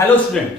Hello student,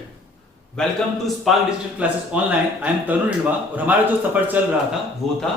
welcome to Spark digital classes online. I am Tarun Rinwa और हमारा जो सफर चल रहा था वो था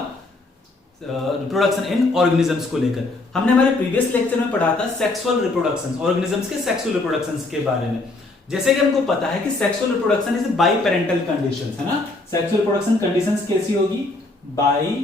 रिप्रोडक्शन इन ऑर्गेनिजम्स को लेकर। हमने हमारे प्रीवियस लेक्चर में पढ़ा था सेक्सुअल रिप्रोडक्शन, ऑर्गेनिजम्स के सेक्सुअल रिप्रोडक्शन के बारे में। जैसे कि हमको पता है कि sexual reproduction is by parental condition, है ना। सेक्सुअल रिप्रोडक्शन कंडीशन कैसी होगी? By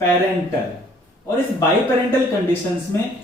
parental. और इस बाई पेरेंटल कंडीशन में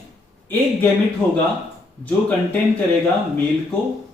एक गैमेट होगा जो कंटेन करेगा मेल को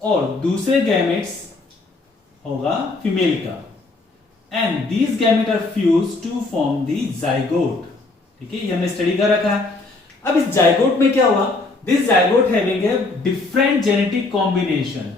और दूसरे गैमेट्स होगा फीमेल का, and these gamete are fuse to form the zygote. ठीक है, ये हमने स्टडी कर रखा है। अब इस जाइगोट में क्या हुआ? This zygote having a different genetic combination,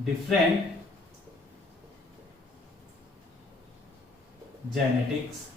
different genetics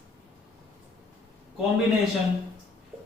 combination,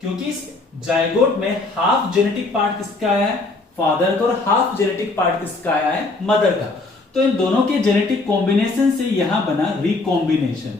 क्योंकि इस जाइगोट में हाफ जेनेटिक पार्ट किसका आया है? फादर का, और हाफ जेनेटिक पार्ट किसका आया है? मदर का। तो इन दोनों के जेनेटिक कॉम्बिनेशन से यहां बना रिकॉम्बिनेशन,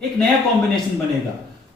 एक नया कॉम्बिनेशन बनेगा।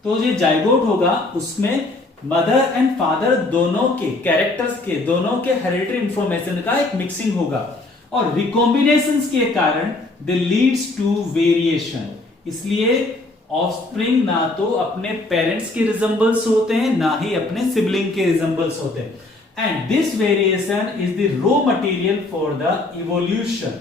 तो ये जाइगोट होगा, उसमें मदर एंड फादर दोनों के कैरेक्टर्स के, दोनों के हेरिडिटरी इंफॉर्मेशन का एक मिक्सिंग होगा, और रिकॉम्बिनेशन के कारण दे लीड्स टू वेरिएशन। इसलिए ऑफस्प्रिंग ना तो अपने पेरेंट्स के रिजेंबल्स होते हैं, ना ही अपने सिबलिंग के रिजेंबल्स होते हैं। And this variation is the raw material for the evolution.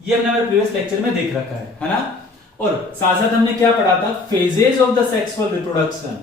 ये हमने हमारे प्रीवियस लेक्चर में देख रखा है ना। और साथ साथ हमने क्या पढ़ा था? Phases of the sexual reproduction.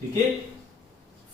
ठीक है,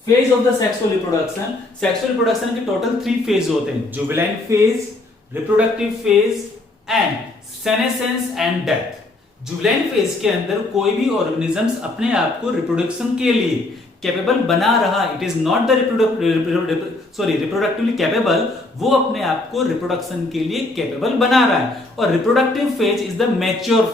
phase of the sexual reproduction. Sexual reproduction के टोटल 3 फेज होते हैं: juvenile phase, reproductive phase and senescence and death. Juvenile phase के अंदर कोई भी ऑर्गेनिजम्स अपने आप को रिप्रोडक्शन के लिए कैपेबल बना रहा, it is not the reproductively capable, वो अपने आप को रिप्रोडक्शन के लिए कैपेबल बना रहा है। और reproductive phase is the mature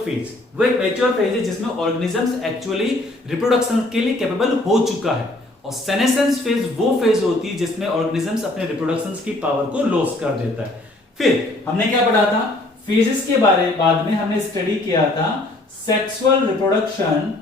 phase, वो एक मैच्योर फेज है जिसमें ऑर्गेनिजम्स एक्चुअली रिप्रोडक्शन के लिए कैपेबल हो चुका है। और सेनेसेंस फेज वो फेज होती है जिसमें ऑर्गेनिजम्स अपने रिप्रोडक्शन की पावर को लॉस कर देता है। फिर हमने क्या पढ़ा था? फेजेस के बारे बाद में हमने स्टडी किया था सेक्सुअल रिप्रोडक्शन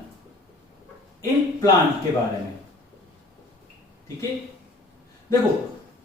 इन प्लांट के बारे में। ठीक है, देखो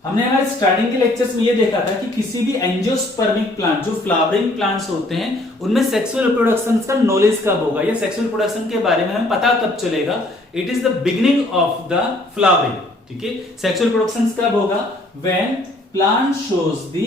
हमने हमारे स्टार्टिंग के लेक्चर्स में ये देखा था कि किसी भी एंजियोस्पर्मिक प्लांट, जो फ्लावरिंग प्लांट्स होते हैं, उनमें सेक्सुअल रिप्रोडक्शन का नॉलेज कब होगा, या सेक्सुअल रिप्रोडक्शन के बारे में हमें पता कब चलेगा? It is the beginning of the flowering. ठीक है, सेक्सुअल रिप्रोडक्शन कब होगा? When plant shows the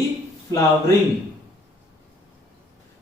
flowering.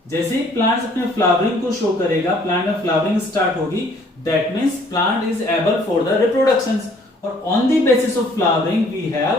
जैसे ही प्लांट अपने फ्लावरिंग को शो करेगा, प्लांट में फ्लावरिंग स्टार्ट होगी, that means plant is able for the reproduction. और on the basis of flowering we have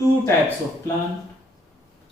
2 types of plant.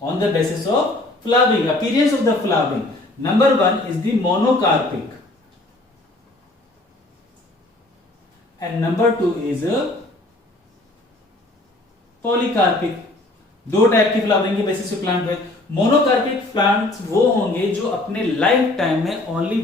On the basis of flowering, appearance of the flowering, number 1 is the monocarpic and number 2 is polycarpic. 2 type की flowering के basis पे plant है। Monocarpic plants वो होंगे जो अपने life time में only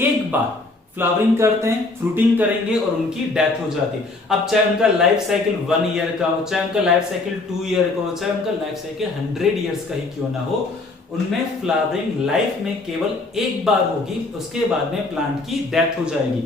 एक बार फ्लावरिंग करते हैं, फ्रूटिंग करेंगे और उनकी डेथ हो जाती है। अब चाहे उनका लाइफ साइकिल 1 ईयर का हो, चाहे उनका लाइफ साइकिल 2 ईयर का हो, चाहे उनका लाइफ साइकिल 100 ईयर्स का ही क्यों ना हो, उनमें फ्लावरिंग लाइफ में केवल एक बार होगी, उसके बाद में प्लांट की डेथ हो जाएगी।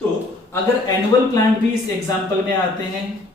तो अगर एनुअल प्लांट भी इस एग्जाम्पल में आते हैं,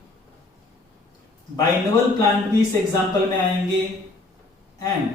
बाइनोअल प्लांट भी इस एग्जाम्पल में आएंगे, एंड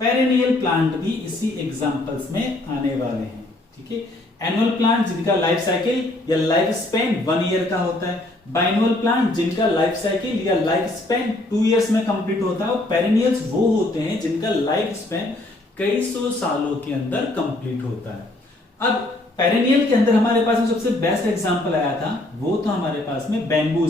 पेरेनियल प्लांट भी इसी एग्जाम्पल्स में आने वाले हैं। ठीक है, एनुअल प्लांट जिनका लाइफ साइकिल या लाइफ स्पेन 1 ईयर का होता है, बाइनोअल प्लांट जिनका लाइफ साइकिल या लाइफ स्पेन 2 ईयर्स में कंप्लीट होता है, और पेरेनियल्स वो होते हैं जिनका लाइफ स्पेन कई सौ सालों के अंदर कंप्लीट होता है। अब पेरेनियल के अंदर हमारे पास सबसे बेस्ट एग्जांपल आया था, वो तो हमारे पास में बैम्बू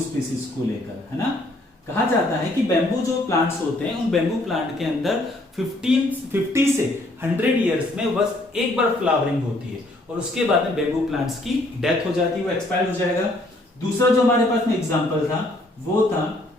स्पीसीज को लेकर, है ना। कहा जाता है कि बैम्बू जो प्लांट्स होते हैं, उन बैम्बू प्लांट के अंदर 50 से 100 ईयर्स में बस एक बार फ्लावरिंग होती है, और उसके बाद में बैम्बू प्लांट्स की डेथ हो जाती है, वो एक्सपायर हो जाएगा। दूसरा जो हमारे पास में एग्जांपल था वो था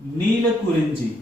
नीलकुरिंजी,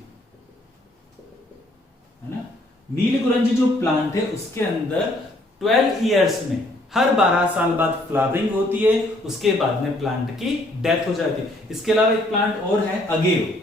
है ना। नीलकुरिंजी जो प्लांट है उसके अंदर 12 ईयर्स में हर 12 साल बाद फ्लावरिंग होती है, उसके बाद में प्लांट की डेथ हो जाती है। इसके अलावा एक प्लांट और है अगेव,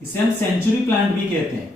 इसे हम सेंचुरी प्लांट भी कहते हैं।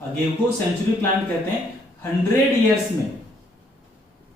अगेव को सेंचुरी प्लांट कहते हैं। 100 ईयर्स में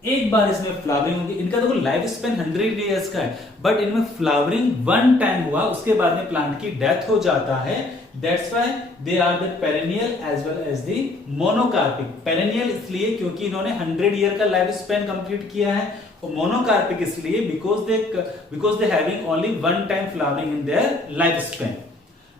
एक बार इसमें फ्लावरिंग होगी। इनका देखो लाइफ स्पेन 100 ईयर्स का है, बट इनमें फ्लावरिंग वन टाइम हुआ, उसके बाद में प्लांट की डेथ हो जाता है। That's why they are the perennial as well as the monocarpic. Perennial इसलिए क्योंकि इन्होंने 100 ईयर का लाइफ स्पेन कंप्लीट किया है, और मोनोकार्पिक इसलिए because they having only one time flowering in their life span.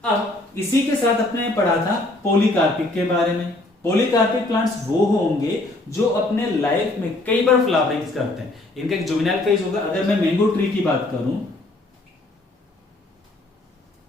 अब इसी के साथ अपने पढ़ा था पॉलीकार्पिक के बारे में। पॉलीकार्पिक प्लांट्स वो होंगे जो अपने लाइफ में कई बार फ्लावरिंग करते हैं। इनका एक जुवेनाइल फेज होगा। अगर मैं मैंगो ट्री की बात करूं,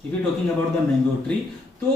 if you talking about the mango tree, तो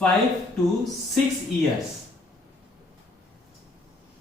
5 to 6 ईयर्स,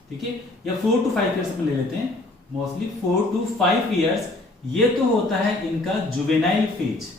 ठीक है, या 4 to 5 ईयर्स अपन ले लेते हैं, मोस्टली 4 to 5 ईयर्स, ये तो होता है इनका जुवेनाइल फेज।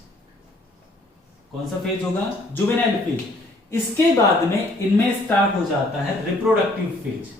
कौन सा फेज होगा? Juvenile phase. इसके बाद में इनमें स्टार्ट हो जाता है reproductive phase.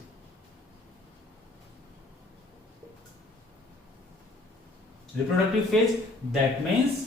Reproductive phase that means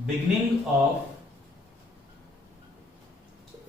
beginning of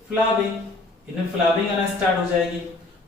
flowering. इनमें फ्लावरिंग आना स्टार्ट हो जाएगी,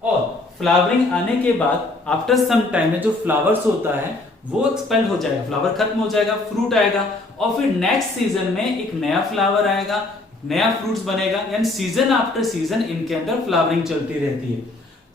और फ्लावरिंग आने के बाद आफ्टर सम टाइम में जो फ्लावर्स होता है वो एक्सपेल हो जाएगा, फ्लावर खत्म हो जाएगा, फ्रूट आएगा, और फिर नेक्स्ट सीजन में एक नया फ्लावर आएगा, नया फ्रूट्स बनेगा। यानी सीजन आफ्टर सीजन इनके अंदर फ्लावरिंग चलती रहती है।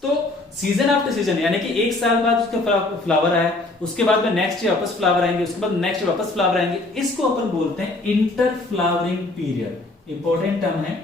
तो सीजन आफ्टर सीजन यानी कि एक साल बाद उसका फ्लावर आया, उसके बाद में नेक्स्ट ईयर वापस फ्लावर आएंगे, उसके बाद नेक्स्ट ईयर वापस फ्लावर आएंगे। इसको अपन बोलते हैं inter flowering period. Important term है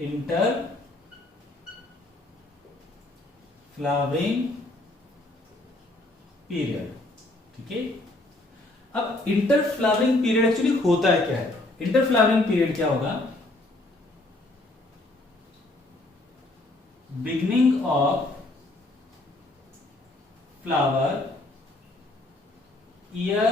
इंटर फ्लावरिंग पीरियड, ठीक है। अब इंटर फ्लावरिंग पीरियड एक्चुअली होता है क्या है? इंटर फ्लावरिंग पीरियड क्या होगा? Beginning of flower year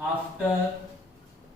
after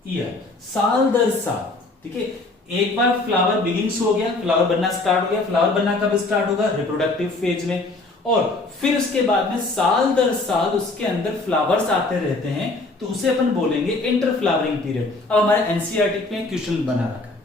year, साल दर साल, ठीक है। एक बार फ्लावर बिगिंग्स हो गया, फ्लावर बनना स्टार्ट हो गया। फ्लावर बनना कब स्टार्ट होगा? रिप्रोडक्टिव फेज में। और फिर उसके बाद में साल दर साल उसके अंदर फ्लावर्स आते रहते हैं, तो उसे अपन बोलेंगे इंटर फ्लावरिंग पीरियड। अब हमारे एनसीईआरटी में क्वेश्चन बना रखा है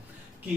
कि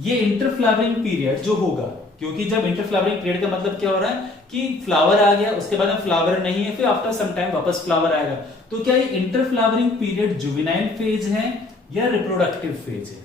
ये इंटर फ्लावरिंग पीरियड जो होगा, क्योंकि जब इंटर फ्लावरिंग पीरियड का मतलब क्या हो रहा है कि फ्लावर आ गया, उसके बाद में फ्लावर नहीं है, फिर आफ्टर सम टाइम वापस फ्लावर आएगा। तो क्या ये inter flowering period juvenile phase है या रिप्रोडक्टिव फेज है?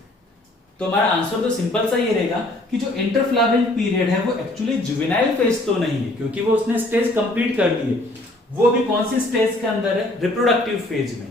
तो हमारा आंसर तो सिंपल सा ये रहेगा कि जो इंटर फ्लावरिंग पीरियड है वो एक्चुअली जुवेनाइल फेज तो नहीं है, क्योंकि वो उसने स्टेज कंप्लीट कर ली है। वो भी कौन सी स्टेज के अंदर है? रिप्रोडक्टिव फेज में,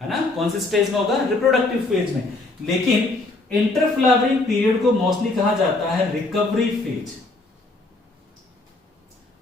है ना। कौन सी स्टेज में होगा? रिप्रोडक्टिव फेज में। लेकिन इंटर फ्लावरिंग पीरियड को मोस्टली कहा जाता है रिकवरी फेज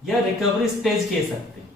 या रिकवरी स्टेज कह सकते हैं।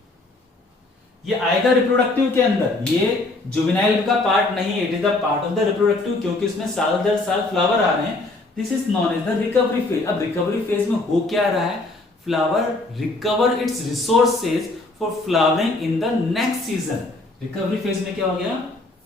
ये आएगा रिप्रोडक्टिव के अंदर, ये जुवेनाइल का पार्ट नहीं है, it is the part of the reproductive, क्योंकि इसमें साल दर साल फ्लावर आ रहे हैं। This is known as the recovery phase. अब रिकवरी फेज में हो क्या रहा है? Flower recover its resources for flowering in the next season. Recovery phase में क्या हो गया?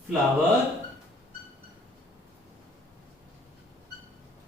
Flower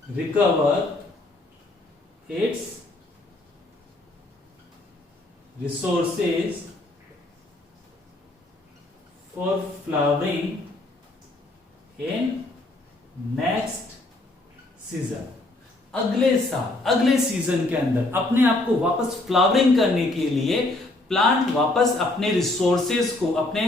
recover its resources for flowering in next season. अगले साल, अगले सीजन के अंदर अपने आप को वापस फ्लावरिंग करने के लिए प्लांट वापस अपने रिसोर्सेज को, अपने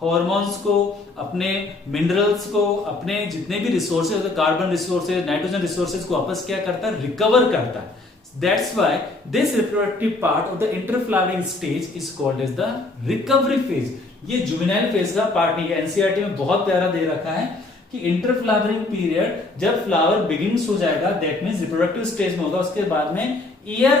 हॉर्मोन्स को, अपने मिनरल्स को, अपने जितने भी resources, carbon resources, nitrogen resources को वापस क्या करता है? रिकवर करता है। That's why this reproductive part of the interflowering stage is called as the recovery phase. ये जुवेनाइल फेज का पार्ट नहीं है। एनसीईआरटी में बहुत प्यारा दे रखा है कि इंटरफ्लावरिंग पीरियड जब फ्लावर बिगिंस हो जाएगा, दैट मींस रिप्रोडक्टिव स्टेज में होगा, उसके बाद में ईयर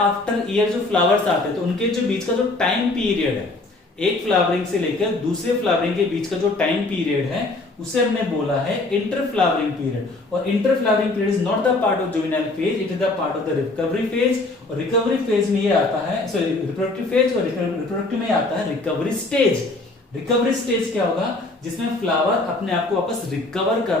आफ्टर ईयर जो फ्लावर्स आते हैं, तो उनके जो बीच का जो टाइम पीरियड है, एक फ्लावरिंग से लेकर दूसरे फ्लावरिंग के बीच का जो टाइम पीरियड है, उसे हमने बोला है इंटरफ्लावरिंग पीरियड। और interflowering period is not the part of juvenile phase, it is the part of the recovery phase. और रिकवरी फेज में ये आता है, सॉरी रिप्रोडक्टिव फेज, और रिप्रोडक्टिव में आता है रिकवरी स्टेज। रिकवरी स्टेज क्या होगा? जिसमें फ्लावर अपने आप को वापस रिकवर कर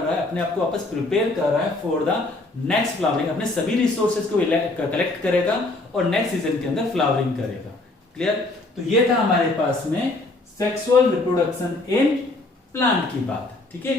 रहा है, अपने आप को वापस प्रिपेयर कर रहा है फॉर द नेक्स्ट फ्लावरिंग, अपने सभी रिसोर्सेज को कलेक्ट करेगा और नेक्स्ट सीजन के अंदर फ्लावरिंग करेगा। क्लियर? तो ये था हमारे पास में सेक्सुअल रिप्रोडक्शन इन प्लांट की बात, ठीक है।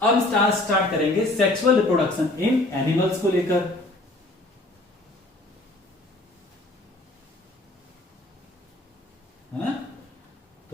अब स्टार्ट करेंगे सेक्सुअल रिप्रोडक्शन इन एनिमल्स को लेकर।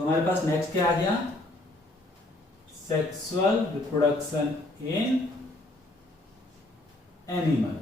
तो हमारे पास नेक्स्ट क्या आ गया, सेक्सुअल रिप्रोडक्शन इन एनिमल।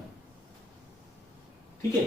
ठीक है,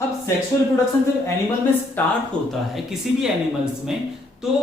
अब सेक्सुअल रिप्रोडक्शन जब एनिमल में स्टार्ट होता है, किसी भी एनिमल्स में, तो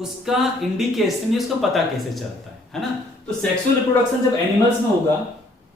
उसका इंडिकेशन, उसका पता कैसे चलता है ना। तो सेक्सुअल रिप्रोडक्शन जब एनिमल्स में होगा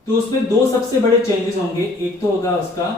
तो उसमें दो सबसे बड़े चेंजेस होंगे। एक तो होगा उसका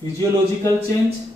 फिजियोलॉजिकल चेंज,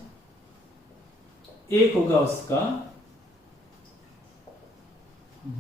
एक होगा उसका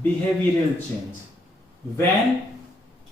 behavioural change. When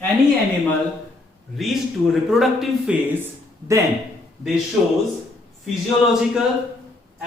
any animal reach to reproductive phase, then they shows physiological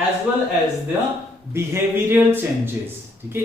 as well as the behavioral changes. ठीक है,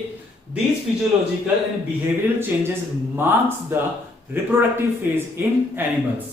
these physiological and behavioral changes marks the reproductive phase in animals.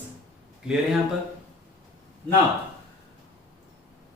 Clear है यहां पर? Now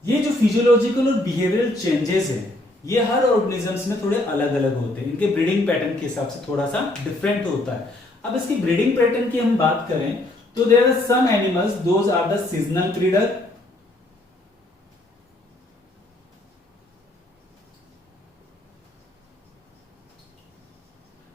ये जो physiological और behavioural changes है, ये हर ऑर्गेनिजम्स में थोड़े अलग अलग होते हैं, इनके ब्रीडिंग पैटर्न के हिसाब से थोड़ा सा डिफरेंट होता है। अब इसकी ब्रीडिंग पैटर्न की हम बात करें तो there are some animals, those are the seasonal breeder,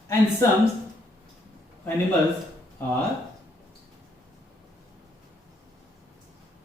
and some animals are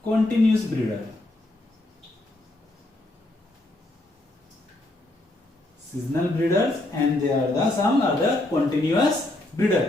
continuous breeder. Seasonal breeders and they are the some other continuous breeder.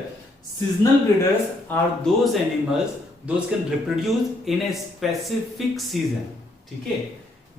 Seasonal breeders are those animals those can reproduce in a specific season. ठीक है,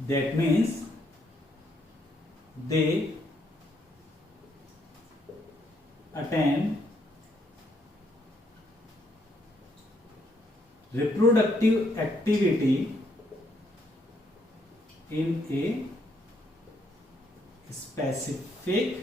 that means they attain reproductive activity in a specific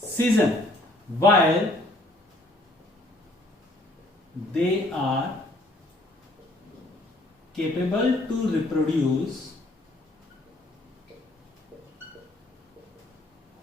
season while they are capable to reproduce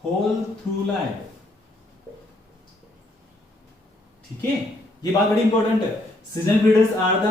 whole through life. ठीक है, ये बात बड़ी important है। Seasonal breeders are the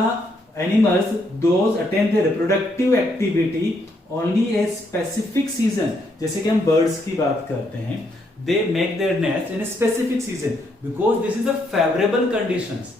animals those attain the reproductive activity only a specific season. जैसे कि हम birds की बात करते हैं, they make their nest in a specific season because this is the favourable conditions.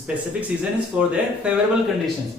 Specific season is for their favourable conditions.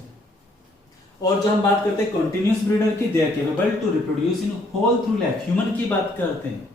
और जो हम बात करते हैं कंटिन्यूअस ब्रीडर की, they are capable to reproduce in whole through life. Human की बात करते हैं,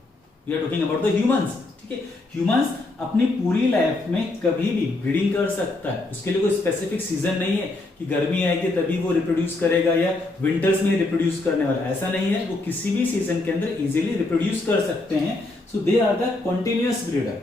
we are talking about the humans. ठीक है, ह्यूमंस अपनी पूरी लाइफ में कभी भी ब्रीडिंग कर सकता है। उसके लिए कोई स्पेसिफिक सीजन नहीं है कि गर्मी आएगी तभी वो रिप्रोड्यूस करेगा या विंटर्स में रिप्रोड्यूस करने वाला, ऐसा नहीं है। वो किसी भी सीजन के अंदर इजीली रिप्रोड्यूस कर सकते हैं। So they are the continuous breeder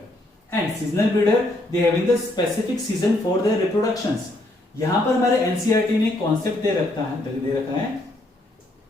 and seasonal breeder, they having the specific season for their reproductions. यहां पर हमारे एनसीईआरटी ने कॉन्सेप्ट दे रखा है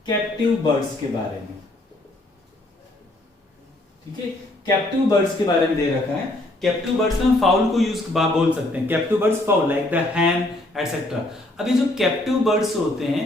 कैप्टिव बर्ड्स के बारे में। ठीक है, कैप्टिव बर्ड्स के बारे में दे रखा है। कैप्टिव बर्ड्स में हम फाउल को यूज बोल सकते हैं। Captive birds foul like the Hahn etcetera. अब ये जो कैप्टिव बर्ड्स होते हैं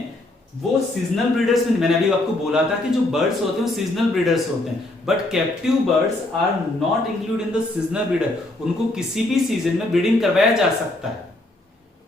वो सीजनल ब्रीडर्स में, मैंने अभी आपको बोला था कि जो बर्ड्स होते हैं वो सीजनल ब्रीडर्स होते हैं, but captive birds are not include in the seasonal breeder. उनको किसी भी सीजन में ब्रीडिंग करवाया जा सकता है,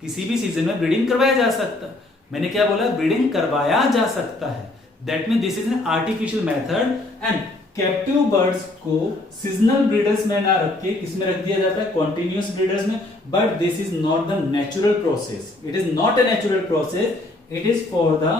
किसी भी सीजन में ब्रीडिंग करवाया जा सकता है। मैंने क्या बोला, ब्रीडिंग करवाया जा सकता है। That mean this is an artificial method and captive birds को सीजनल ब्रीडर्स में ना रख के किसमें रख दिया जाता है, कॉन्टिन्यूअस ब्रीडर्स में। But this is not the natural process, it is not a natural process, it is for the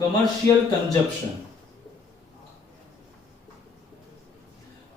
commercial consumption.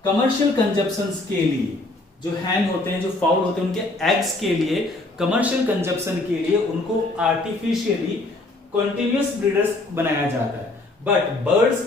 Commercial consumption के लिए जो हैन होते हैं, जो फाउल होते हैं, उनके एग्स के लिए, कमर्शियल कंजप्शन के लिए उनको आर्टिफिशियली कॉन्टिन्यूअस ब्रीडर्स बनाया जाता है। But birds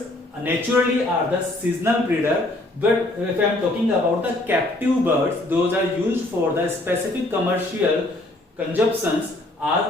naturally are the seasonal breeder. But if I am talking about the captive birds, those are used for the specific commercial consumptions, are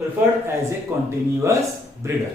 preferred as a continuous breeder.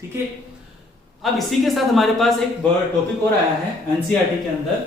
ठीक है, अब इसी के साथ हमारे पास एक टॉपिक और आया है एनसीईआरटी के अंदर,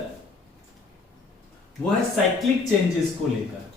वो है साइक्लिक चेंजेस को लेकर।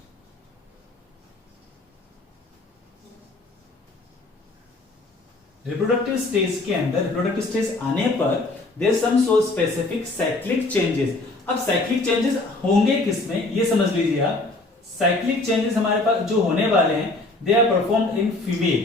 रिप्रोडक्टिव स्टेज के अंदर, रिप्रोडक्टिव स्टेज आने पर there some so specific cyclic changes. अब साइक्लिक चेंजेस होंगे किसमें, ये समझ लीजिए आप। साइक्लिक चेंजेस हमारे पास जो होने वाले हैं, they are performed in female.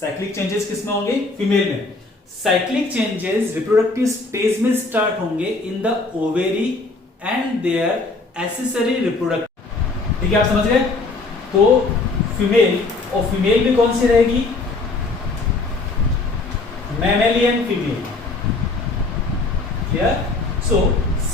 Cyclic changes किसमें होंगे? फीमेल में। साइक्लिक चेंजेस रिप्रोडक्टिव स्टेज में स्टार्ट होंगे in the ovary and their accessory reproductive. ठीक है, आप समझ गए? तो फीमेल, और फीमेल भी कौन सी रहेगी? Mammalian female. Clear? So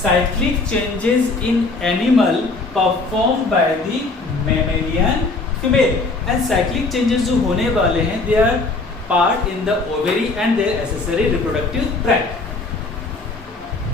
cyclic changes in animal performed by the mammalian female, and cyclic changes जो होने वाले हैं they are part in the ovary and their accessory reproductive tract.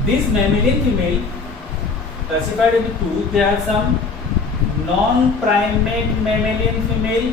These mammalian female classified into two. There are some non-primate mammalian female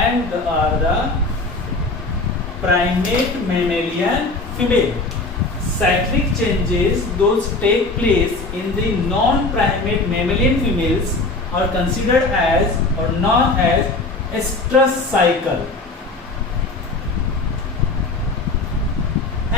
and are the primate mammalian female. Cyclic changes those take place in the non-primate mammalian females are considered as or known as estrus cycle,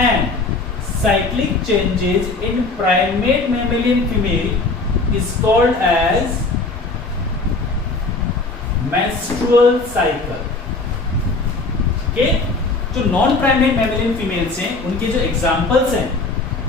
and cyclic changes in primate mammalian female is called as menstrual cycle. Okay? जो non primate mammalian females हैं उनके जो examples हैं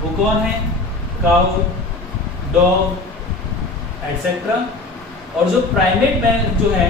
वो कौन है? Cow, dog etcetera. और जो प्राइमेट मैन जो है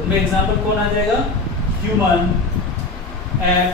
उनमें एग्जांपल कौन आ जाएगा? Human, app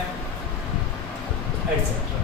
etcetera.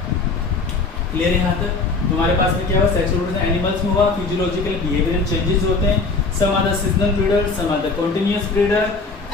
क्लियर है यहाँ तक? तुम्हारे पास में क्या हुआ? सेक्सुअल रिप्रोडक्शन एनिमल्स में हुआ, फिजियोलॉजिकल बिहेवियरल चेंजेस होते हैं, some are the seasonal breeder, some are the continuous breeder,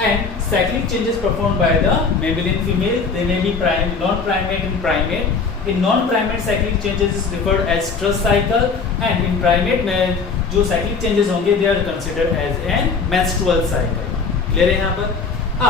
and cyclic changes performed by the mammalian female. They may be non-primate and primate. In non-primate cyclic changes is referred as stress cycle, and in primate में जो cyclic changes होंगे they are considered as an menstrual cycle. Clear है यहाँ पर?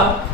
अब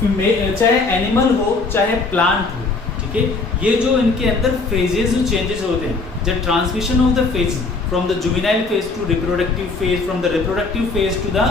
female चाहे animal हो चाहे प्लांट हो, ठीक है, ये जो इनके अंदर फेजेस जो चेंजेस होते हैं, जब transmission of the phase from the juvenile phase to reproductive phase, from the reproductive phase to the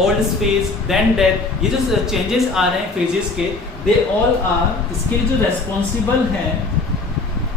old phase then death, ये जो चेंजेस आ रहे हैं फेजेस के, दे ऑल आर, इसके लिए जो रेस्पॉन्सिबल है,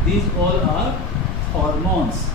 दीज ऑल आर हॉर्मोन्स,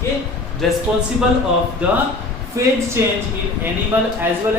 ठीक है, responsible of the phase change in animal as well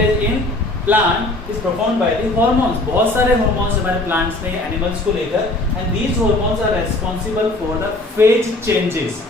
as in plant is performed by the hormones. बहुत सारे हॉर्मोन्स हमारे प्लांट्स में, एनिमल्स को लेकर, and these hormones are responsible for the phase changes.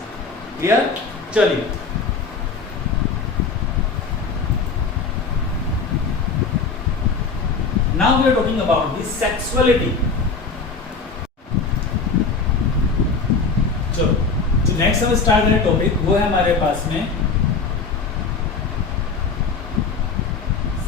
Clear? चलिए, now we are talking about the sexuality. चलो, जो next हम स्टार्ट करें टॉपिक वो है हमारे पास में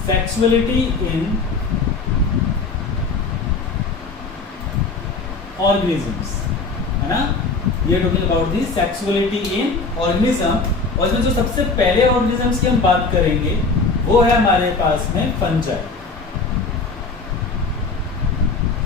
सेक्सुअलिटी इन ऑर्गेनिजम्स, है ना? ये talking about the sexuality in organism, और इसमें जो सबसे पहले ऑर्गेनिजम्स की हम बात करेंगे वो है हमारे पास में fungi.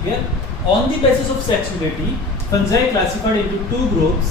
Here, on the basis of sexuality, fungi classified into two groups.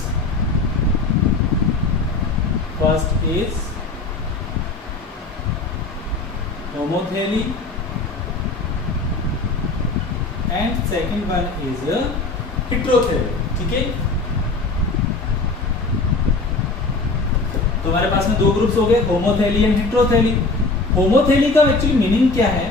First is homothely, and second one is heterothely. ठीक है? तो हमारे पास में दो ग्रुप्स हो गए, होमोथेली एंड हेटेरोथेली। होमोथेली का एक्चुअली मीनिंग क्या है?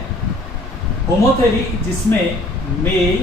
होमोथेली जिसमें male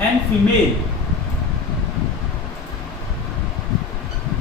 and female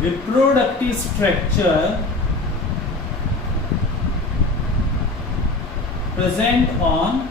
reproductive structure present on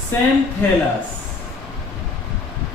same thallus,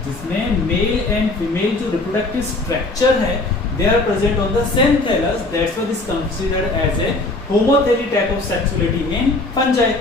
जिसमें मेल एंड फीमेल जो रिप्रोडक्टिव स्ट्रक्चर है they are present on the same thallus, that's why this is considered as a homothely type of sexuality in fungi.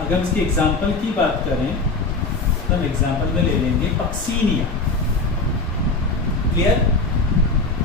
अगर हम इसकी example की बात करें तो हम एग्जाम्पल में ले लेंगे पक्सीनिया। क्लियर?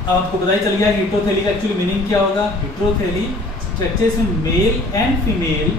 अब आपको पता ही चल गया हेटेरोथेली का एक्चुअली मीनिंग क्या होगा। हेटेरोथेली स्ट्रक्चर्स में male and female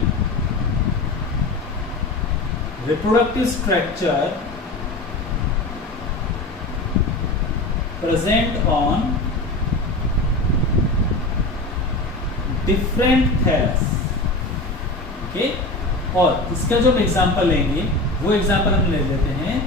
reproductive structure present on different thallus. Okay, और इसका जो हम एग्जाम्पल लेंगे वो एग्जाम्पल हम ले लेते हैं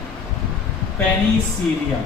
penicillium.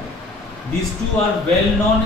These two are well known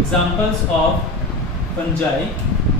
examples of fungi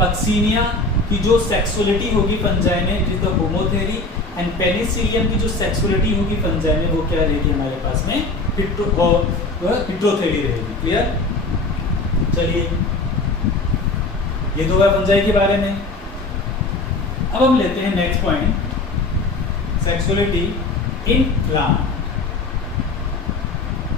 puccinia की जो सेक्सुअलिटी होगी फंजाई में it is the homothallic, and penicillium की जो सेक्सुअलिटी होगी फंजाई में वो क्या रहेगी हमारे पास में हिट्रोथेरी रहेगी। क्लियर? चलिए ये तो हुआ फंजाई के बारे में। अब हम लेते हैं next point, sexuality in plant.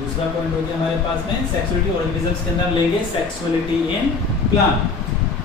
दूसरा पॉइंट हो गया हमारे पास में सेक्सुअलिटी ऑर्गेनिजम्स के अंदर लेंगे सेक्सुअलिटी इन प्लांट।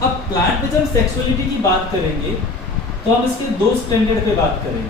अब प्लांट में जब सेक्सुअलिटी की बात करेंगे तो हम इसके दो स्टैंडर्ड पे बात करेंगे,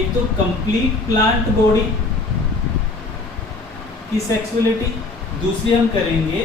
एक तो कंप्लीट प्लांट बॉडी की सेक्सुअलिटी, दूसरी हम करेंगे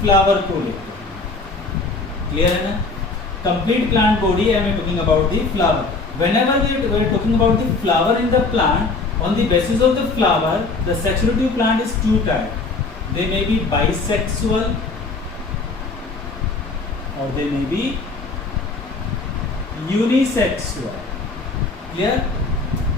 फ्लावर को लेकर। क्लियर है ना? Complete plant body I am talking about the flower. Whenever we are talking about the flower in the plant, on the basis of the flower the sexuality of plant is two type. They may be bisexual or they may be unisexual. Clear?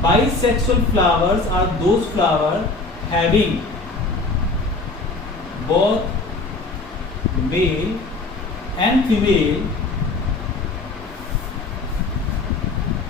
Bisexual flowers are those flowers having both male and female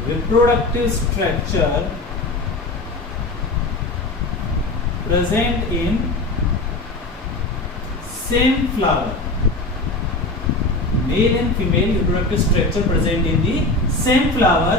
reproductive structure present in same flower. Male and female reproductive structure present in the same flower.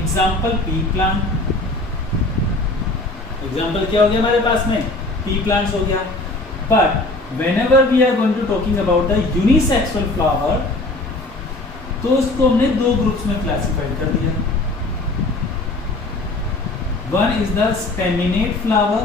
Example pea plant. Example क्या हो गया हमारे पास में? pea plants हो गया. But whenever we are going to talking about the unisexual flower, तो उसको हमने दो ग्रुप्स में क्लासिफाइड कर दिया. One is the staminate flower.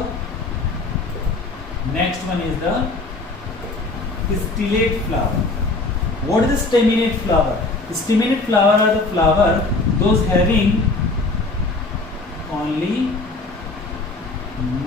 Next one is the pistillate flower. What is the staminate flower? The staminate flower are the flower those having only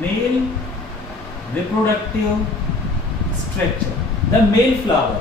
male reproductive structure. The male flower.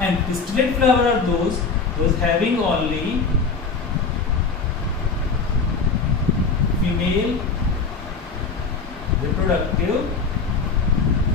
And pistillate flower are those having only female reproductive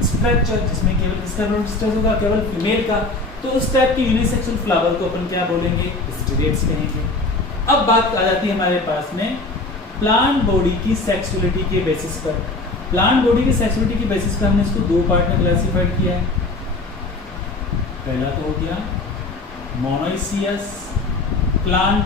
structure, जिसमें केवल किसका structure होगा? केवल female का. तो उस type की unisexual flower को अपन क्या बोलेंगे? स्टिलेट्स कहेंगे. अब बात आ जाती है हमारे पास में प्लांट बॉडी की सेक्सुअलिटी के बेसिस पर. प्लांट बॉडी की सेक्सुअलिटी के बेसिस पर हमने इसको दो पार्ट में क्लासिफाइड किया है. पहला तो हो गया मोनोइसियस प्लांट,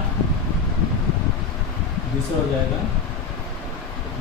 दूसरा हो जाएगा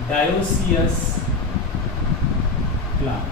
डायोसियस प्लांट.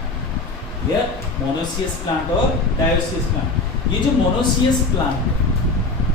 या मोनोसियस प्लांट और डायोसियस प्लांट. ये जो मोनोसियस प्लांट है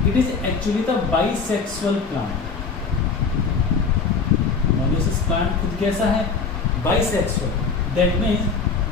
it is actually the bisexual plant. Monoecious plant खुद कैसा है? Bisexual. That means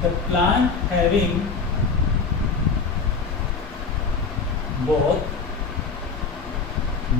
the plant having both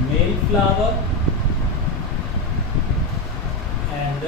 male flower and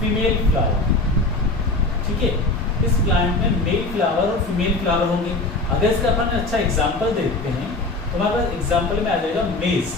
female flower. ठीक है, इस प्लांट में मेल फ्लावर और फीमेल फ्लावर होंगे. अगर इसका अपन अच्छा एग्जांपल देखते हैं तो हमारे पास एग्जांपल में आ जाएगा मेज.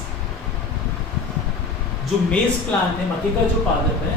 जो मेज प्लांट है, मक्के का जो पादप है,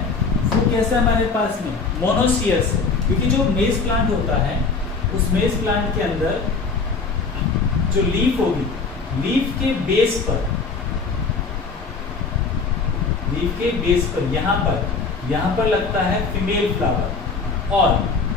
वो कैसा है हमारे पास में? मोनोसियस है. क्योंकि जो मेज प्लांट होता है उस मेज प्लांट के अंदर जो लीफ होगी, लीफ के बेस पर यहाँ पर लगता है फीमेल फ्लावर और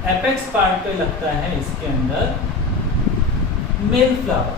एपेक्स पार्ट पे लगता है इसके अंदर male flower.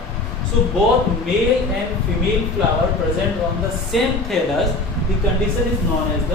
So both male and female flower present on the same thallus. The condition is known as the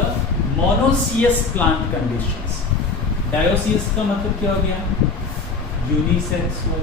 monoecious plant conditions. Dioecious का मतलब क्या हो गया? Unisexual.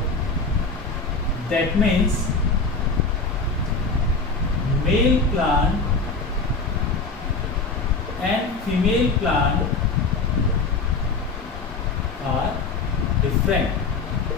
That means male plant and female plant are different.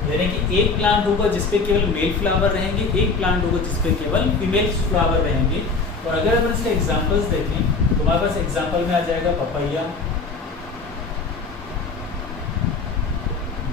यानी कि एक plant होगा जिसपे केवल मेल फ्लावर रहेंगे, एक प्लांट होगा जिसपे केवल फीमेल फ्लावर रहेंगे. और अगर अपन इसके एग्जांपल्स देखें तो हमारे पास एग्जांपल में आ जाएगा पपैया,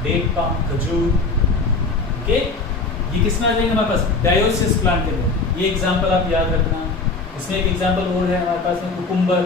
डेट पाम, खजूर. ओके, ये किसमें आ जाएंगे हमारे पास? डायोसियस प्लांट के अंदर. ये एग्जांपल आप याद रखना. इसमें एक एग्जांपल और है हमारे पास में cucumber.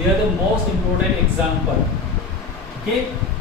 They are the most important example. Okay,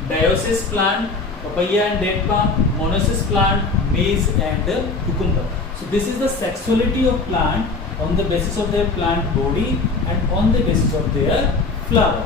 dioecious plant, papaya and date palm, monoecious plant, maize and cucumber. So this is the sexuality of plant on the basis of their plant body and on the basis of their flower.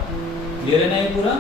Clear है ना ये पूरा?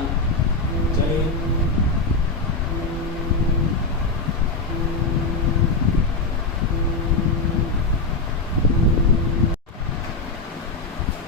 चलिए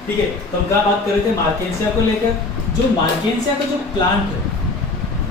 ठीक है, तो हम क्या बात कर रहे थे मार्केंसिया को लेकर। जो मार्केंसिया का जो प्लांट है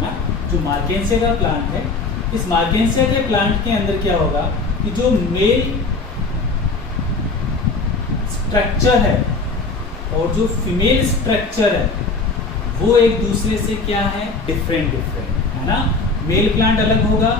ना, जो मार्केंसिया का प्लांट है, इस मार्केंसिया के प्लांट के अंदर क्या होगा कि जो मेल स्ट्रक्चर है और जो फीमेल स्ट्रक्चर है वो एक दूसरे से क्या है, डिफरेंट है ना। मेल प्लांट अलग होगा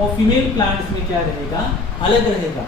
और फीमेल प्लांट में क्या रहेगा, अलग रहेगा।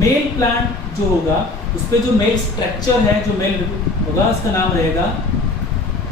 मेल प्लांट जो होगा उस पे जो मेल स्ट्रक्चर है, जो मेल होगा उसका नाम रहेगा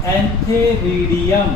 antheridium,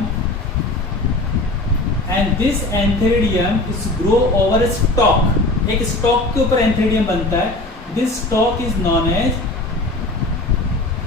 and this antheridium is grow over stalk. एक स्टॉक के ऊपर एंथेरिडियम बनता है। This stalk is known as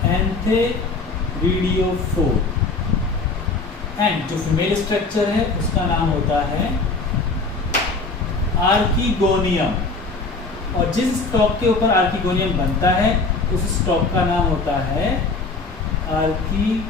antheridiophore, and जो फीमेल स्ट्रक्चर है उसका नाम होता है आर्किगोनियम, और जिस स्टॉक के ऊपर आर्किगोनियम बनता है उस स्टॉक का नाम होता है आर्किगोनियोफोर।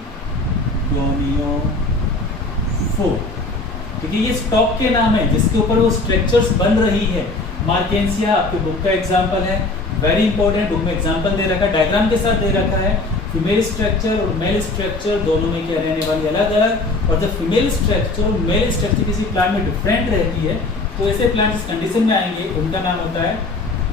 ठीक है, ये स्टॉक के नाम है जिसके ऊपर वो स्ट्रक्चर्स बन रही है। मार्केंसिया आपके बुक का एग्जांपल है, वेरी इंपॉर्टेंट। बुक में एग्जांपल दे रखा है, डायग्राम के साथ दे रखा है। फीमेल स्ट्रक्चर और मेल स्ट्रक्चर दोनों में क्या रहने वाली अलग अलग, और जब फीमेल स्ट्रक्चर और मेल स्ट्रक्चर किसी प्लांट में डिफरेंट रहती है तो ऐसे प्लांट इस कंडीशन में आएंगे, उनका नाम होता है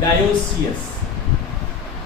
डायोसियस।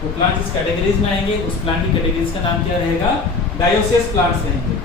वो प्लांट इस कैटेगरीज में आएंगे, उस प्लांट की कैटेगरीज का नाम क्या रहेगा, डायोसियस प्लांट्स रहेंगे।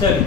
चलिए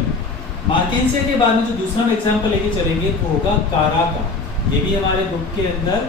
मार्केंसिया के बाद में जो दूसरा एग्जांपल लेके चलेंगे वो होगा कारा का। ये भी हमारे बुक के अंदर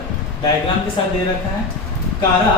डायग्राम के साथ दे रखा है। कारा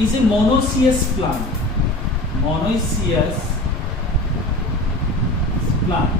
is a monoecious plant, monoecious plant.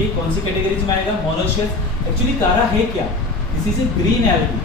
ये कौन सी कैटेगरीज में आएगा, मोनोसियस। एक्चुअली कारा है क्या, this is A green algae.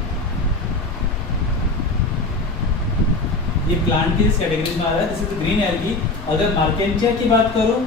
ये प्लांट की इस कैटेगरी में आ रहा है, दिस इज ग्रीन एल्गी। अगर मार्केंसिया की बात करो,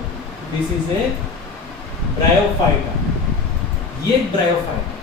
दिस इज ए ब्रायोफाइटा, ये ब्रायोफाइटा।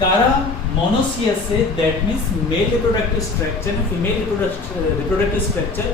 कारा मोनोसियस से, that means mail reproductive structure, female reproductive structure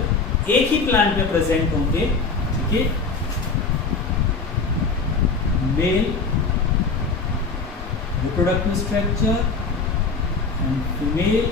एक ही प्लांट में प्रेजेंट होंगे। ठीक है, mail reproductive structure and female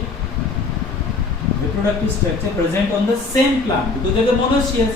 reproductive structure present on the same plant because they are monoecious.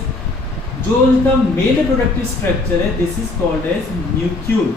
जो इनका मेल रिप्रोडक्टिव स्ट्रक्चर है, this is called as nucule.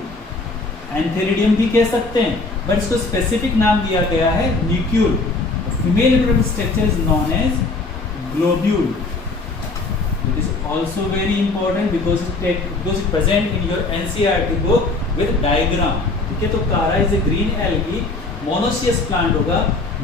Antheridium भी कह सकते हैं, बट इसको स्पेसिफिक नाम दिया गया है nucule. Female reproductive structure is known as globule. It is also very important because it present in your NCERT book with diagram. ठीक है, तो कारा is a green algae, monoecious plant होगा,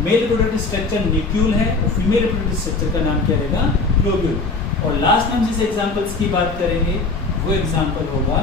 मेल रिप्रोडक्टिव स्ट्रक्चर न्यूक्यूल है और female reproductive structure का नाम क्या रहेगा, ग्लोब्यूल। और लास्ट में हम जिस एग्जांपल्स की बात करेंगे वो एग्जांपल होगा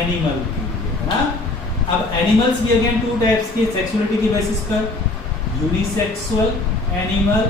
एनिमल की, है ना। अब एनिमल्स भी अगेन टू टाइप्स के सेक्सुअलिटी की बेसिस पर, unisexual animal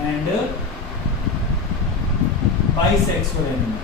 and bisexual animal.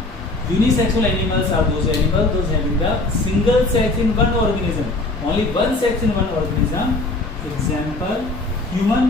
Unisexual animals are those animals having the single sex in one organism, only one sex in one organism. Example, human.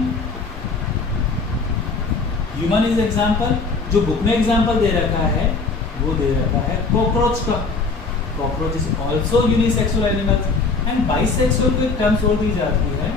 Human is example. जो book में example दे रखा है वो दे रखा है cockroach का। Cockroach is also unisexual animal. And bisexual को एक टर्म्स और दी जाती है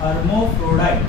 हर्माफ्रोडाइट।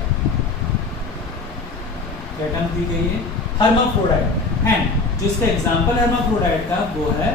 क्या टर्म दी गई है, हर्माफ्रोडाइट। एंड जो इसका एग्जांपल है हर्माफ्रोडाइट का वो है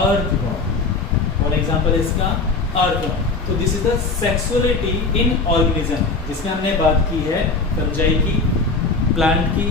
अर्थवॉर्म। और एग्जांपल है इसका अर्थवॉर्म। तो this is the sexuality in organism, जिसमें हमने बात की है फंजाई की, प्लांट की,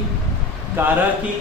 कारा की,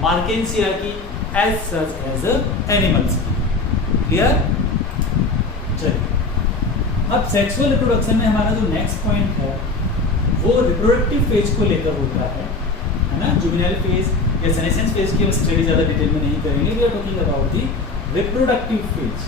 मार्केंसिया की, एज सच एज एनिमल्स की। क्लियर। चलिए अब सेक्सुअल रिप्रोडक्शन में हमारा जो नेक्स्ट पॉइंट है वो रिप्रोडक्टिव फेज को लेकर होता है ना। जुवेनाइल फेज या सेनेसेंस फेज की हम स्टडी ज्यादा डिटेल में नहीं करेंगे, we are talking about the reproductive phase.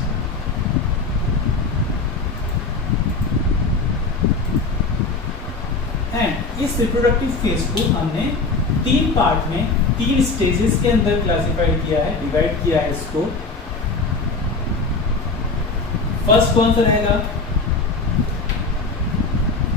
And इस रिप्रोडक्टिव फेज को हमने 3 पार्ट में 3 स्टेजेस के अंदर क्लासिफाइड किया है, डिवाइड किया है इसको। फर्स्ट कौन सा रहेगा?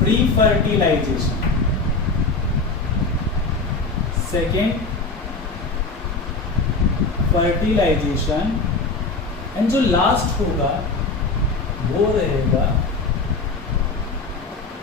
Pre fertilization, second fertilization, and जो लास्ट होगा वो रहेगा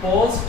पोस्ट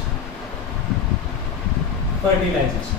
फर्टिलाइजेशन।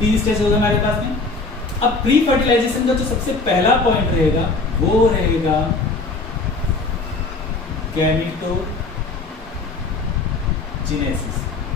3 स्टेज होगा हमारे पास में। अब प्री फर्टिलाइजेशन का जो सबसे पहला पॉइंट रहेगा वो रहेगा गैमेटोजेनेसिस।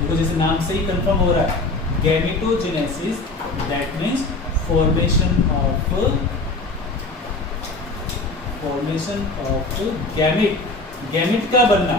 देखो जैसे नाम से ही कंफर्म हो रहा है, gametogenesis, that means formation of gamete का बनना।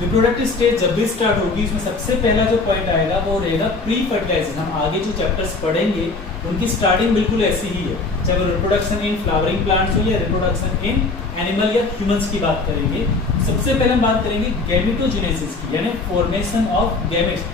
रिप्रोडक्टिव स्टेज जब भी स्टार्ट होगी उसमें सबसे पहला जो पॉइंट आएगा वो रहेगा प्री फर्टिलाइजेशन। हम आगे जो चैप्टर्स पढ़ेंगे उनकी स्टार्टिंग बिल्कुल ऐसी ही है, चाहे वो रिप्रोडक्शन इन फ्लावरिंग प्लांट्स हो या रिप्रोडक्शन इन एनिमल या ह्यूमंस की बात करेंगे। सबसे पहले हम बात करेंगे गैमेटोजेनेसिस की, यानी formation of gametes.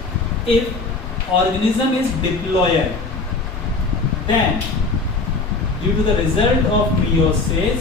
If organism is diploid, then due to the result of meiosis,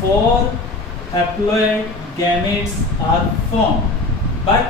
4 haploid gametes are formed. But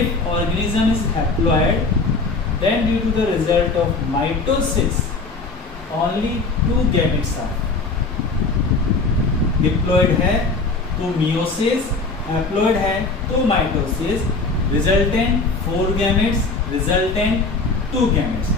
if organism is haploid, then due to the result of mitosis, only 2 gametes are. Diploid है तो meiosis, haploid है तो mitosis, resultant 4 gametes, resultant 2 gametes.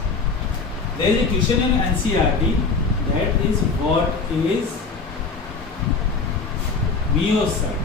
There is a question in NCERT, that is what is meiocyte,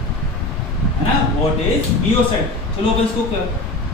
है ना? What is meiocyte? चलो अपन इसको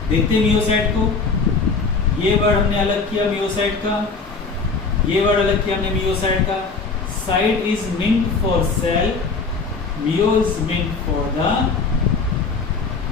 देखते हैं। मियोसाइट को, ये वर्ड हमने अलग किया मियोसाइट का, ये वर्ड अलग किया हमने मियोसाइट का। Cyte is meant for cell, meio is meant for the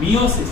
meiosis,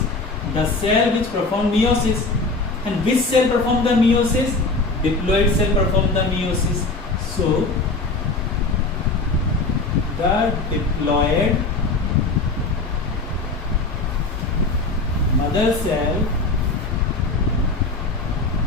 the cell which perform meiosis. And which cell perform the meiosis? Diploid cell perform the meiosis. So the diploid mother cell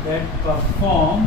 that perform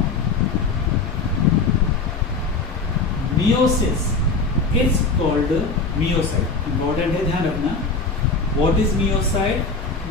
meiosis is called meiocyte. Important है, ध्यान रखना. What is meiocyte?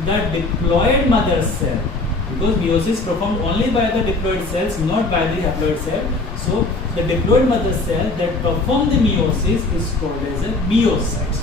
The diploid mother cell, because meiosis performed only by the diploid cells, not by the haploid cell. So the diploid mother cell that perform the meiosis is called as a meiocyte.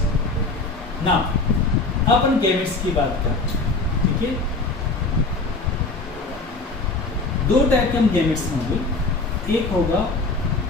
Now upon gametes की बात करते हैं, ठीक है? 2 type के हम gametes होंगे. एक होगा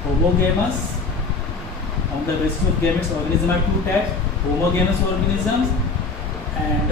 homogamous. On the basis of gametes, organisms are 2 types: homogeneous organisms and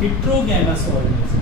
heterogeneous organism.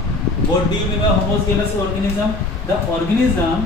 What do you mean by homogeneous organism? The organism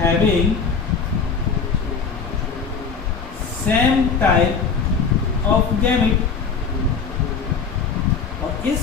having same type of gamete. और इस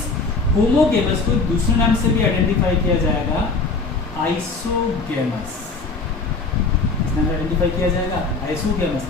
होमोगेमस को दूसरे नाम से भी आइडेंटिफाई किया जाएगा, आइसोगेमस. इस नाम से आइडेंटिफाई किया जाएगा isogamous.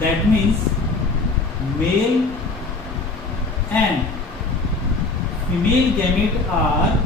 That means male and female gamete are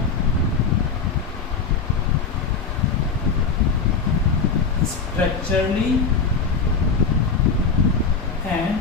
structurally and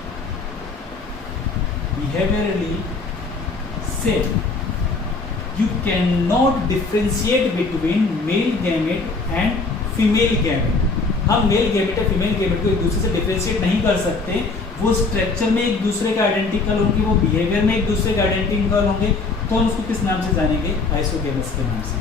behaviorally same. You cannot differentiate between male gamete and female gamete. हम मेल गैमेट और फीमेल गैमेट को एक दूसरे से डिफरेंशिएट नहीं कर सकते. वो स्ट्रक्चर में एक दूसरे का आइडेंटिकल होंगे, वो बिहेवियर में एक दूसरे का आइडेंटिकल होंगे, तो हम उसको किस नाम से जानेंगे? आइसोगेमस के नाम से.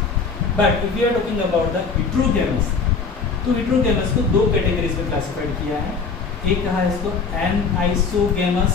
But if you are talking about the heterogamous, तो हेटेरोगेमस को 2 कैटेगरीज में क्लासिफाइड किया है. एक कहा है इसको एनाइसोगेमस,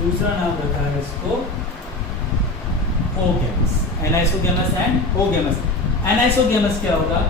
दूसरा नाम रखा है इसको oogamous. Anisogamous and oogamous. Anisogamous क्या होगा?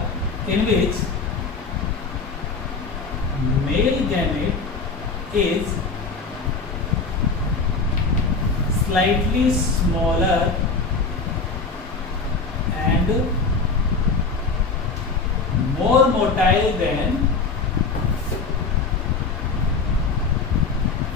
In which male gamete is slightly smaller and more motile than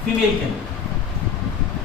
female gamete.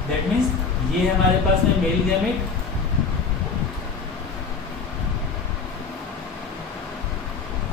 That means ये हमारे पास में मेल गैमेट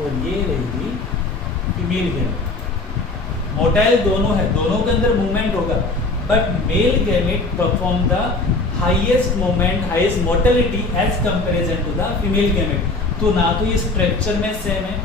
और ये रहेगी फीमेल गैमेट। मोटाइल दोनों है, दोनों के अंदर मूवमेंट होगा, but male gamete perform the highest movement, highest motility as comparison to the female gamete. तो ना तो ये स्ट्रक्चर में सेम है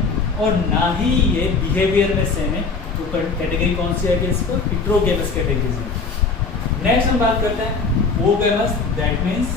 और ना ही ये बिहेवियर में सेम है। तो कैटेगरी कौन सी है कि इसको हेटेरोगेमस कैटेगरी में। नेक्स्ट हम बात करते हैं oogamous. That means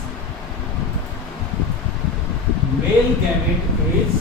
male gamete is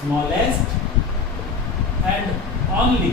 smallest and only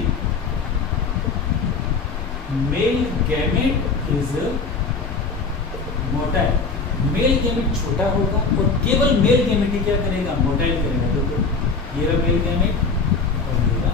male gamete is motile। Male gamete छोटा होगा और केवल मेल गैमेट ही क्या करेगा, मोटाइल करेगा। तो ये रहा मेल गैमेट और ये रहा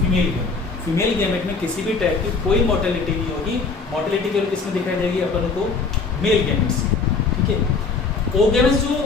फीमेल गैमेट। फीमेल गैमेट में किसी भी टाइप की कोई मोटिलिटी नहीं होगी। मोटिलिटी केवल किसमें दिखाई देगी अपन को, मेल गैमेट से। ठीक है। ओगेमस जो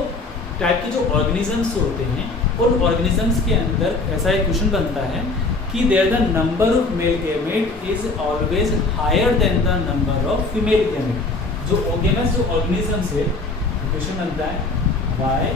टाइप के जो ऑर्गेनिजम्स होते हैं, उन ऑर्गेनिजम्स के अंदर ऐसा एक क्वेश्चन बनता है कि there the number of male gamete is always higher than the number of female gamete. जो ओगेमस जो ऑर्गेनिजम्स है, क्वेश्चन बनता है why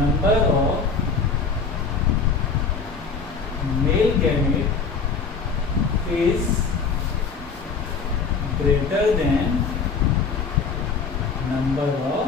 number of male gamete is greater than number of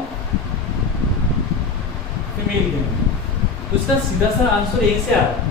female gamete. तो इसका सीधा सा आंसर यही से आ रहा है,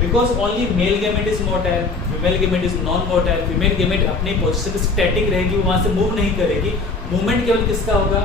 because only mail gamete is motile, female gamete is non motile. Female gamete अपनी पोजीशन पे स्टैटिक रहेगी, वो वहां से मूव नहीं करेगी। मूवमेंट केवल किसका होगा,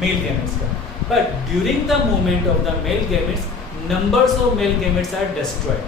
मेल गैमेट्स का। But during the movement of the male gametes numbers of male gametes are destroyed.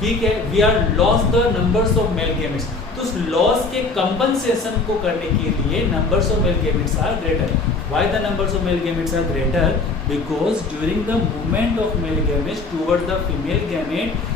ठीक है, we are loss the numbers of male gametes. तो उस लॉस के कंपनसेशन को करने के लिए numbers of male gametes are greater. Why the numbers of male gametes are greater? Because during the movement of male gametes towards the female gamete,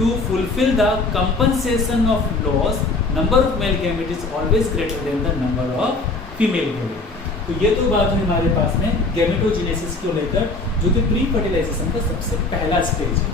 to fulfill the compensation of loss, number of male gamete is always greater than the number of female gamete. तो ये तो बात हुई हमारे पास में gametogenesis को लेकर, जो कि प्री फर्टिलाइजेशन का सबसे पहला स्टेज है।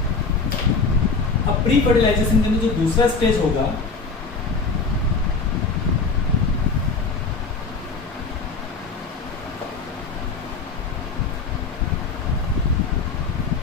अब प्री फर्टिलाइजेशन के अंदर जो दूसरा स्टेज होगा,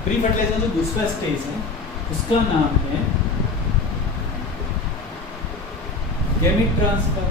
प्री फर्टिलाइजेशन जो दूसरा स्टेज है उसका नाम है गैमेट ट्रांसफर।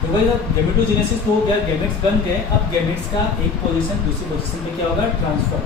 तो भाई गैमेटोजेनेसिस तो हो गया, गैमेट्स बन गए। अब गैमेट्स का एक पोजीशन दूसरी पोजीशन पे क्या होगा, ट्रांसफर।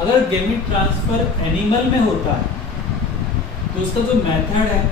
अगर गैमेट ट्रांसफर एनिमल में होता है तो उसका जो मेथड है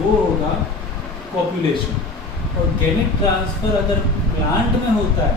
वो होगा कॉपुलेशन, और गैमेट ट्रांसफर अगर प्लांट में होता है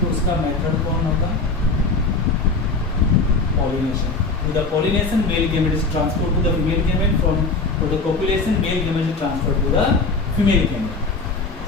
तो उसका मेथड कौन होगा, pollination. With the pollination, male gamete is transferred to the female gamete. For the copulation, male gamete is transferred to the female gamete.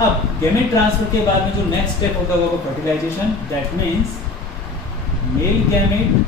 अब gamete transfer के बाद में जो next step होगा वो fertilization. That means male gamete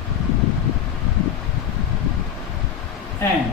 and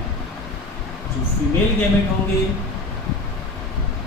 जो female gamete होंगे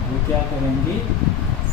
वो क्या करेंगे,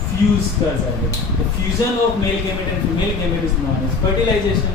fuse कर जाएंगे. The fusion of male gamete and female gamete is known as fertilization.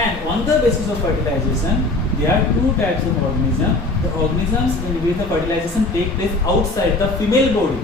And on the basis of fertilization, there are two types of organisms. The organisms in which the fertilization take place outside the female body.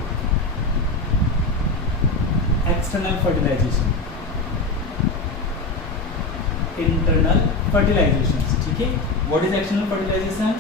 External fertilization, internal fertilization. ठीक है? What is external fertilization?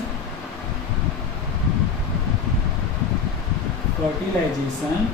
Fertilization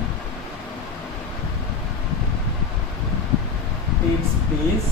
takes place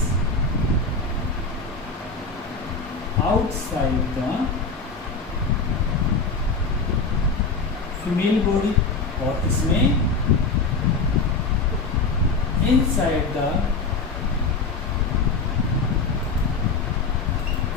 outside the female body, और इसमें inside the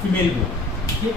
female body. Okay?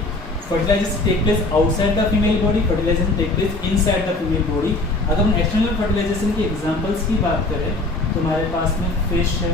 Fertilization take place outside the female body, fertilization take place inside the female body. अगर हम external fertilization की examples की बात करें तो हमारे पास में fish है,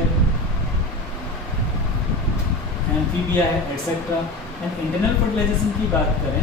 एम्फीबिया है, एटसेट्रा। एंड इंटरनल फर्टिलाइजेशन की बात करें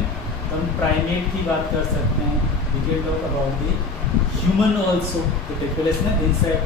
तो हम प्राइमेट की बात कर सकते हैं, we can talk about the human also to take place ना inside.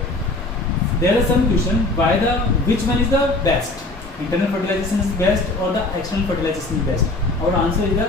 There are some question why the which one is the best, internal fertilization is best और the external fertilization is best, और answer is the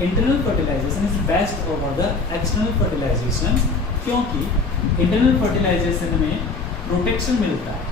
internal fertilization is best over the external fertilization, क्योंकि internal fertilization में protection मिलता है।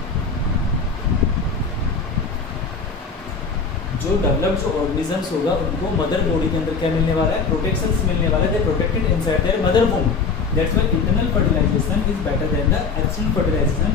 जो developed जो organisms होगा उनको मदर बॉडी के अंदर क्या मिलने वाला है, प्रोटेक्शंस मिलने वाला है, they protected inside their mother womb. That's why internal fertilization is better than the external fertilization.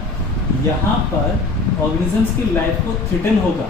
यहाँ पर ऑर्गेनिजम्स की लाइफ को थ्रेटन होगा,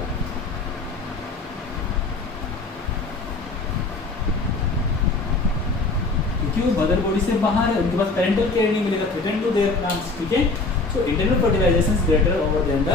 क्योंकि वो मदर बॉडी से बाहर है, उनके पास पेरेंटल केयर नहीं मिलेगा, थ्रेटन टू देयर प्लांट्स। ठीक है, so internal fertilization is better over then the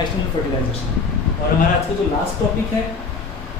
external fertilization. और हमारा आज का जो लास्ट टॉपिक है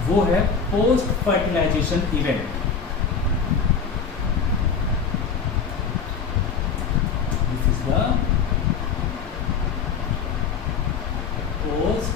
वो है post fertilization event. This is the post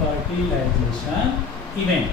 fertilization event.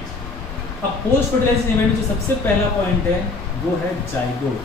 अब पोस्ट फर्टिलाइजेशन इवेंट में जो सबसे पहला पॉइंट है वो है जाइगोट।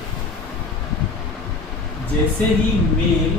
जैसे ही मेल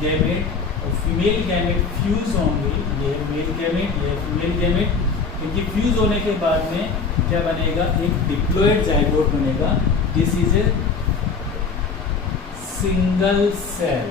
गैमेट और फीमेल गैमेट फ्यूज होंगे, ये मेल गैमेट, ये फीमेल गैमेट, इनकी फ्यूज होने के बाद में क्या बनेगा, एक डिप्लॉयड जाइगोट बनेगा। This is a single cell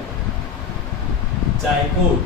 zygote,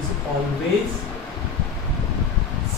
is always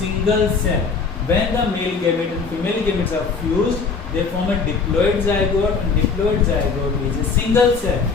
single cell. When the male gamete and female gametes are fused, they form a diploid zygote, and diploid zygote is a single cell.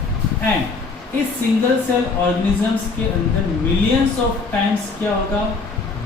And इस single cell organisms के अंदर millions of times क्या होगा,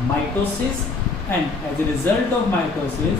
mitosis, and as a result of mitosis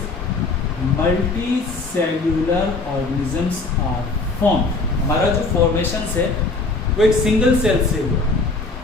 multi cellular organisms are form. हमारा जो formation है वो एक सिंगल सेल से हुआ।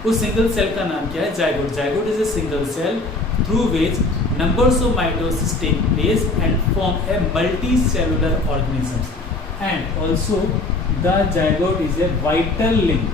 उस सिंगल सेल का नाम क्या है, zygote. Zygote is a single cell through which numbers of mitosis take place and form a multicellular organisms, and also the zygote is a vital link।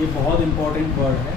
ये बहुत इंपॉर्टेंट वर्ड है।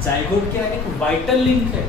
जाइगोट क्या है, एक वाइटल लिंक है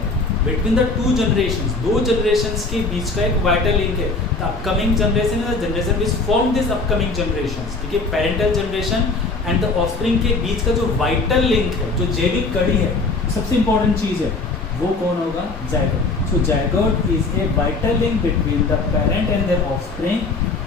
between the two generations, दो generations के बीच का एक वाइटल लिंक है। The upcoming generation is the generation which form this upcoming generations. ठीक है, parental generation and the offspring के बीच का जो वाइटल लिंक है, जो जैविक कड़ी है, सबसे इंपॉर्टेंट चीज है, वो कौन होगा, zygote. So zygote is a vital link between the parent and their offspring,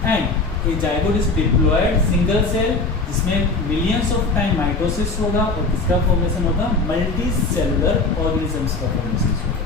and a zygote is diploid single cell जिसमें मिलियंस ऑफ टाइम माइटोसिस होगा और किसका फॉर्मेशन होगा, मल्टी सेलुलर ऑर्गेनिजम्स का फॉर्मेशन होगा।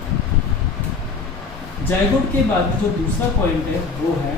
जाइगोट के बाद जो दूसरा पॉइंट है वो है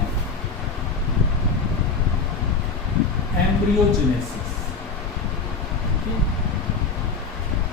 एम्ब्रियोजेनेसिस।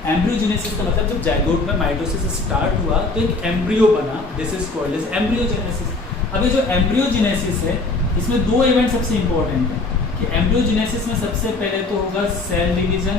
एम्ब्रियोजेनेसिस का मतलब जब जाइगोट में माइटोसिस स्टार्ट हुआ तो एक एम्ब्रियो बना, this is called as embryogenesis. अभी जो एम्ब्रियोजेनेसिस है इसमें दो इवेंट सबसे इंपॉर्टेंट है कि एम्ब्रियोजेनेसिस में सबसे पहले तो होगा सेल डिवीजन,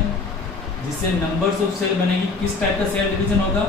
जिससे नंबर्स ऑफ सेल बनेगी। किस टाइप का सेल डिवीजन होगा,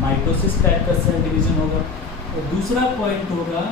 माइटोसिस टाइप का सेल डिवीजन होगा। और दूसरा पॉइंट होगा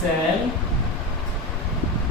सेल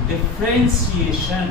डिफरेंशिएशन,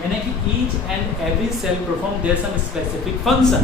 यानी कि each and every cell perform their some specific function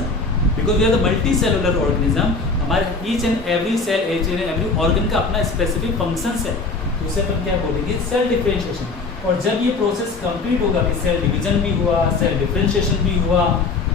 because we are the multi cellular organism. हमारे each and every cell, each and every organ का अपना स्पेसिफिक फंक्शन है, तो उसे अपन क्या बोलेंगे, सेल डिफरेंशिएशन। और जब ये प्रोसेस कंप्लीट होगा, कि सेल डिवीजन भी हुआ, सेल डिफरेंशिएशन भी हुआ,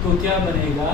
तो क्या बनेगा,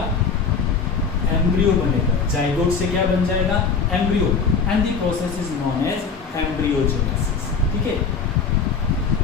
एम्ब्रियो बनेगा। जाइगोट से क्या बन जाएगा, embryo, and the process is known as embryogenesis. ठीक है,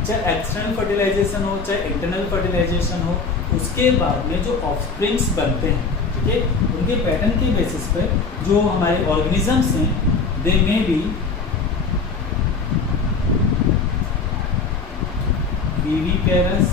चाहे एक्सटर्नल फर्टिलाइजेशन हो चाहे इंटरनल फर्टिलाइजेशन हो, उसके बाद में जो ऑफस्प्रिंग्स बनते हैं, ठीक है, उनके पैटर्न के बेसिस पर जो हमारे ऑर्गेनिजम्स हैं, they may be viviparous,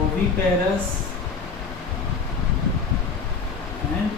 oviparous and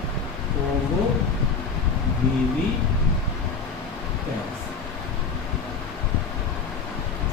ovoviviparous.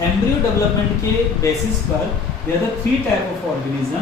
Embryo development के बेसिस पर there are the three type of organism,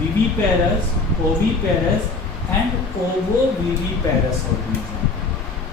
viviparous, oviparous and ovoviviparous organism.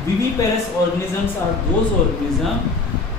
Viviparous organisms are those organism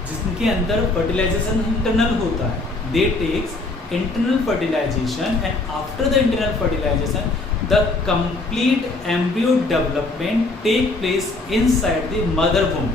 जिनके अंदर फर्टिलाइजेशन इंटरनल होता है। They takes internal fertilization, and after the internal fertilization the complete embryo development take place inside the mother womb.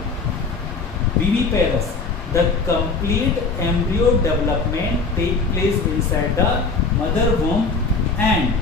Viviparous, the complete embryo development take place inside the mother womb and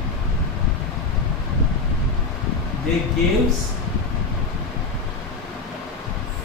they gives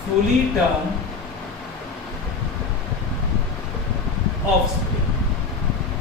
fully term offspring.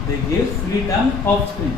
They give fully term offspring.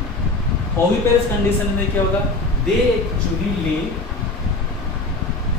Oviparous condition में क्या होगा? They actually lay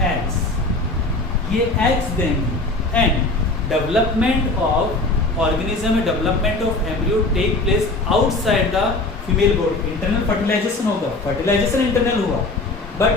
eggs. ये eggs देंगे and development of organism में development of embryo take place outside the female body. Internal fertilization होगा, fertilization internal हुआ, but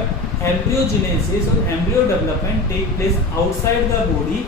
embryogenesis और embryo development take place outside the body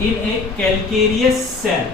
in a calcareous cell.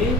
In a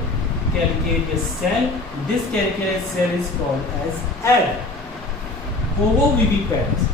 calcareous cell. This calcareous cell is called as egg. Ovoviviparous.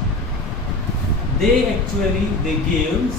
They gives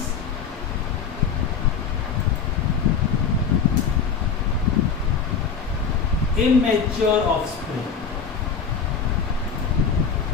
immature offspring.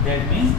That means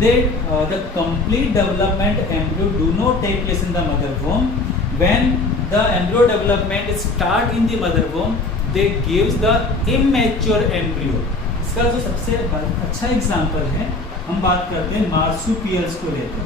the complete development embryo do not take place in the mother womb. When the embryo development start in the mother womb, they gives the immature embryo. इसका जो सबसे अच्छा example है, हम बात करते हैं marsupials को लेकर.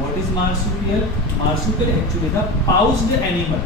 What is marsupial? Marsupial actually the paused animal.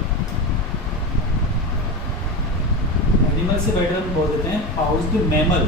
Animal से बेटर हम बोल देते हैं पाउस्ड मैमल.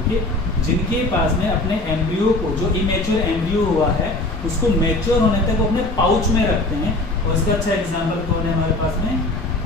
ओके, जिनके पास में अपने एम्ब्रियो को, जो इमेच्योर एम्ब्रियो हुआ है, उसको मैच्योर होने तक वो अपने पाउच में रखते हैं. और इसका अच्छा एग्जांपल कौन है हमारे पास में?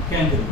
Kangaroo.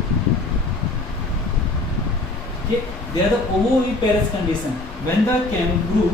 Okay, they are the ovoviviparous condition. When the kangaroo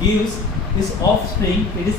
gives his offspring, it is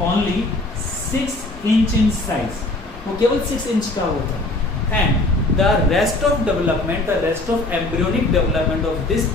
only 6 inch in size. वो केवल 6 इंच का होता है. And the rest of development, the rest of embryonic development of this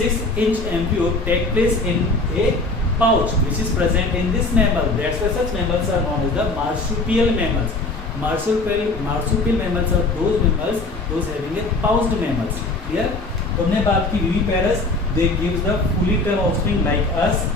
6-inch embryo take place in a pouch which is present in this mammal. That's why such mammals are known as the marsupial mammals. Marsupial mammals are those mammals those having a paused mammals. Clear? तो हमने बात की viviparous, they gives the fully term offspring like us.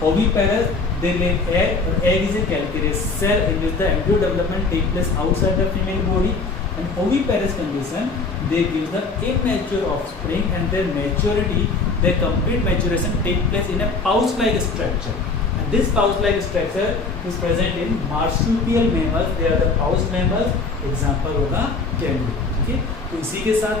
Oviparous, they lay egg, or egg is a calcareous cell in which the embryo development take place outside the female body. And oviparous condition, they give the immature offspring, and their maturity, their complete maturation take place in a pouch-like structure. And this pouch-like structure is present in marsupial mammals. They are the pouch mammals. Example होगा kangaroo. ठीक है, तो इसी के साथ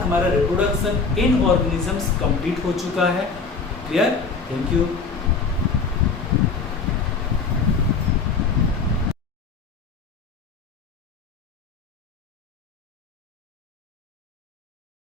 हमारा reproduction in organisms complete हो चुका है. क्लियर? Thank you.